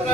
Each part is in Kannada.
Happy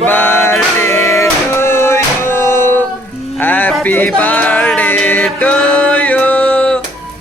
birthday to you. Happy birthday to you.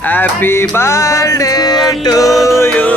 Happy birthday to you.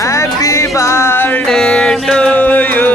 Happy birthday to you.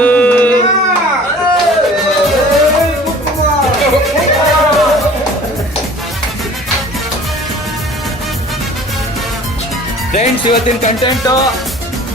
Friends, ಇವತ್ತಿನ ಕಂಟೆಂಟು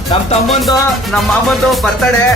ನಮ್ಮ ತಮ್ಮಂದು ನಮ್ಮ ಮಾಮಂದು ಬರ್ತಡೇ.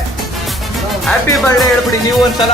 ಹ್ಯಾಪಿ ಬರ್ಡೇ ಹೇಳ್ಬಿಡಿ ನೀವು ಒಂದ್ಸಲ.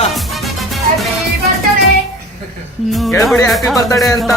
ಹೇಳ್ಬಿಡಿ ಹ್ಯಾಪಿ ಬರ್ತ್ಡೇ ಅಂತ.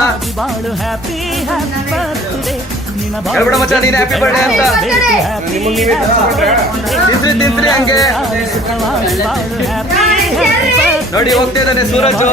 ಹೇಳ್ಬಿಡ ಮಚ್ಚ ನೀನು ಹ್ಯಾಪಿ ಬರ್ಡೇ ಅಂತ. ತಿಂತ್ರಿ ಹಂಗೆ ನೋಡಿ ಹೋಗ್ತಾ ಇದ್ದಾನೆ ಸೂರಜ್.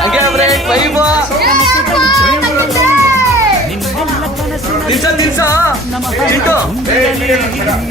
ಹಂಗೆ ವೈಭವ ತಿನ್ಸ ಚಿಂಟು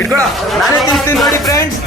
ಇಟ್ಕೊಳ. ನಾನೇ ತಿನ್ಸ್ತೀನಿ ನೋಡಿ ಫ್ರೆಂಡ್ಸ್.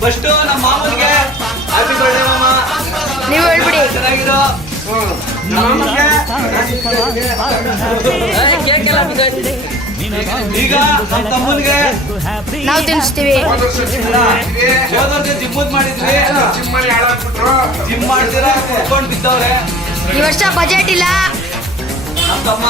ಫಸ್ಟ್ ನಮ್ಮ ಮಾಮನಿಗೆ ಹ್ಯಾಪಿ ಬರ್ಡೇ ಮಾಮ. ನೀವು ಹೇಳ್ಬಿಡಿ. ಚೆನ್ನಾಗಿರೋ ಈಗ ನಮ್ಮ ತಮ್ಮನಿಗೆ ನಾವು ತಿನ್ನಿಸ್ತೀವಿ. ಹೋದವ್ರಿಗೆ ಜಿಮ್ಮದ್ ಮಾಡಿದ್ವಿ. ಜಿಮ್ ಮಾಡ್ತೀರಾ ಕುತ್ಕೊಂಡು ಬಿದ್ದವ್ರೆ. ಈ ವರ್ಷ ಬಜೆಟ್ ಇಲ್ಲ. ನಮ್ಮ ತಮ್ಮ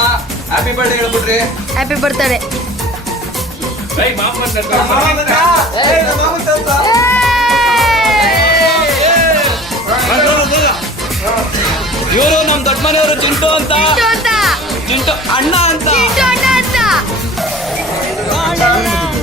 ಹ್ಯಾಪಿ ಬರ್ಡೇ ಹೇಳ್ಬಿಡ್ರಿ. Happy birthday. ಇವರು ನಮ್ಮ ದೊಡ್ಡ ಮನೆಯವರು ಚಿಂಟು ಅಂತ. ಚಿಂಟು ಅಣ್ಣ ಅಂತ.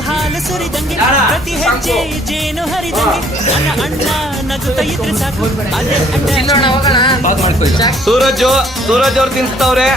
ಹಾಲು ಸುರಿದಂಗೆ ಪ್ರತಿ ಹೆಜ್ಜೆ ಜೇನು ಹರಿದಂಗೆ ನನ್ನ ಅಣ್ಣ ನಗುತ್ತ ಇದ್ರೆ ಸಾಕು. ಸೂರಜ್ ಅವ್ರು ತಿನ್ಸ್ತವ್ರೆ.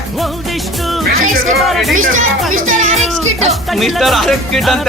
ಮಿಸ್ಟರ್ ಆರ್ಎಕ್ಸ್ ಕಿಟ್ ಅಂತ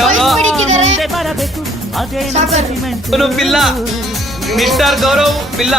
ಬರಬೇಕು ಅದೇ ಅವನು ಪಿಲ್ಲ. ಮಿಸ್ಟರ್ ಗೌರವ್ ಪಿಲ್ಲ.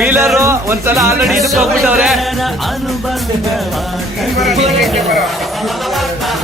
ವೀಲರು ಒಂದ್ಸಲ ಆಲ್ರೆಡಿ ಇದಕ್ಕೆ ಹೋಗ್ಬಿಟ್ಟವ್ರೆ.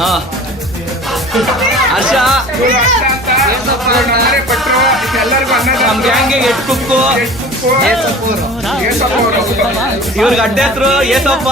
ಹಾ ಹರ್ಷ ನಮ್ ಗ್ಯಾಂಗ್ಗೆ ಎಟ್ ಕುಕ್ಕು. ಇವ್ರಿಗೆ ಅಡ್ಡ ಹೆಸರು ಏಸಪ್ಪ.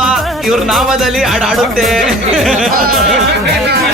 ಇವ್ರ ನಾಮದಲ್ಲಿ ಆಡುತ್ತೆ.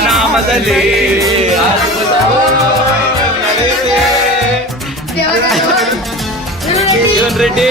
ನಾಮದಲ್ಲಿ ಇವನ್ ರೆಡ್ಡಿ.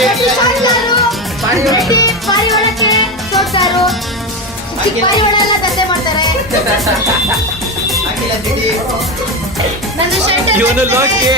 ಇವನು ಲೋಕಿ.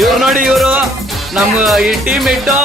ಇವ್ರು ನೋಡಿ, ಇವರು ನಮ್ಮ ಈ ಟೀಮ್ ಇಟ್ಟು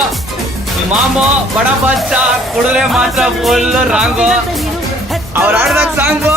ಮಾಮು ಬಡ ಬಚ್ಚ ಕುಡಿದ್ರೆ ಮಾತ್ರ ಫುಲ್ ರಾಂಗು. ಅವ್ರು ಆಡ್ದಾಗ ಸಾಂಗು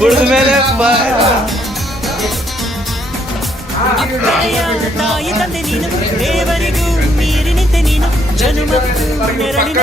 ಕುಡಿದ ಮೇಲೆ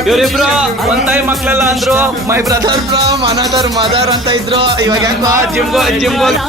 ಇವರಿಬ್ರು ಒಂದ್ ಟೈಮ್ ಮಕ್ಳೆಲ್ಲ ಅಂದ್ರು my brother from another mother ಅಂತ ಇದ್ರು. ಇವಾಗ ಹೆಂಗೋ ಜಿಮ್ಗೋ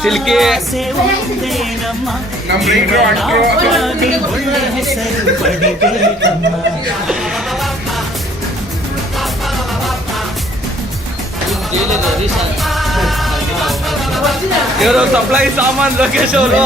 ಸಿಲ್ಕಿ. ಇವರು ಸಪ್ಲೈ ಸಾಮಾನ್ ಲೋಕೇಶ್ ಅವರು.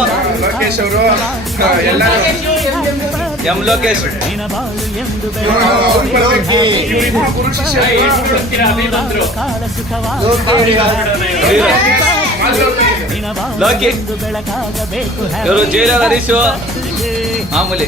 ಎಂ ಲೋಕೇಶ್. ಲೋಕಿ. ಇವರು ಜೈಲರ್ ಹರೀಶು ಮಾಮೂಲಿ.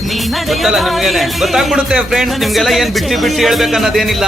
ಗೊತ್ತಲ್ಲ ನಿಮ್ಗೇನೆ ಗೊತ್ತಾಗ್ಬಿಡುತ್ತೆ ಫ್ರೆಂಡ್ಸ್. ನಿಮ್ಗೆಲ್ಲ ಏನ್ ಬಿಡ್ಸಿ ಹೇಳ್ಬೇಕನ್ನೋದೇನಿಲ್ಲ.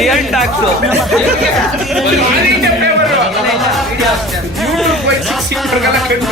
Real tax.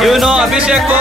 ಇವನು ಅಭಿಷೇಕ್.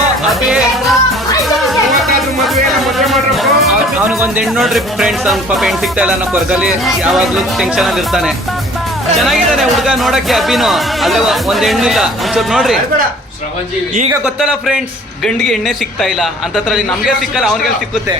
ಅವನಿಗೊಂದು ಹೆಣ್ಣು ನೋಡ್ರಿ ಫ್ರೆಂಡ್ಸ್. ಅವ್ನ ಪಾಪ ಹೆಣ್ಣು ಸಿಗ್ತಾ ಇಲ್ಲ ಅನ್ನೋ ಕೊರ್ಗಲ್ಲಿ ಯಾವಾಗ್ಲೂ ಟೆನ್ಷನ್ ಅಲ್ಲಿ ಇರ್ತಾನೆ. ಚೆನ್ನಾಗಿದ್ದಾನೆ ಹುಡುಗ ನೋಡಕ್ಕೆ. ಅಭಿನು ಅಲ್ಲೇ ಒಂದ್ ಹೆಣ್ಣಿಲ್ಲ. ಒಂಚೂರು ನೋಡ್ರಿ. ಈಗ ಗೊತ್ತಲ್ಲ ಫ್ರೆಂಡ್ಸ್, ಗಂಡಿಗೆ ಎಣ್ಣೆ ಸಿಗ್ತಾ ಇಲ್ಲ ಅಂತದ್ರಲ್ಲಿ ನಮ್ಗೆ ಸಿಕ್ಕಲ್ಲ, ಅವನಿಗೆ ಸಿಕ್ಕುತ್ತೆ.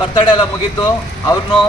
ಬರ್ತಡೇ ಎಲ್ಲ ಮುಗೀತು. ಅವ್ರನ್ನು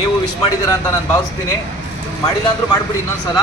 ನೀವು ವಿಶ್ ಮಾಡಿದ್ದೀರಾ ಅಂತ ನಾನು ಭಾವಿಸ್ತೀನಿ. ಮಾಡಿಲ್ಲ ಅಂದ್ರೂ ಮಾಡಿಬಿಡಿ ಇನ್ನೊಂದ್ಸಲ.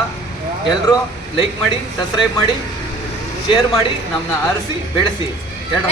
ಎಲ್ಲರೂ ಲೈಕ್ ಮಾಡಿ, ಸಬ್ಸ್ಕ್ರೈಬ್ ಮಾಡಿ, ಶೇರ್ ಮಾಡಿ, ನಮ್ಮನ್ನ ಆರಿಸಿ ಬೆಳೆಸಿ.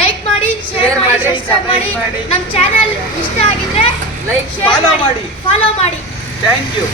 ಲೈಕ್ ಮಾಡಿ, ಶೇರ್ ಮಾಡಿ, ಸಬ್ಸ್ಕ್ರೈಬ್ ಮಾಡಿ. ನಮ್ಮ ಚಾನೆಲ್ ಇಷ್ಟ ಆಗಿದ್ರೆ ಲೈಕ್, ಶೇರ್ ಮಾಡಿ, ಫಾಲೋ ಮಾಡಿ. Thank you.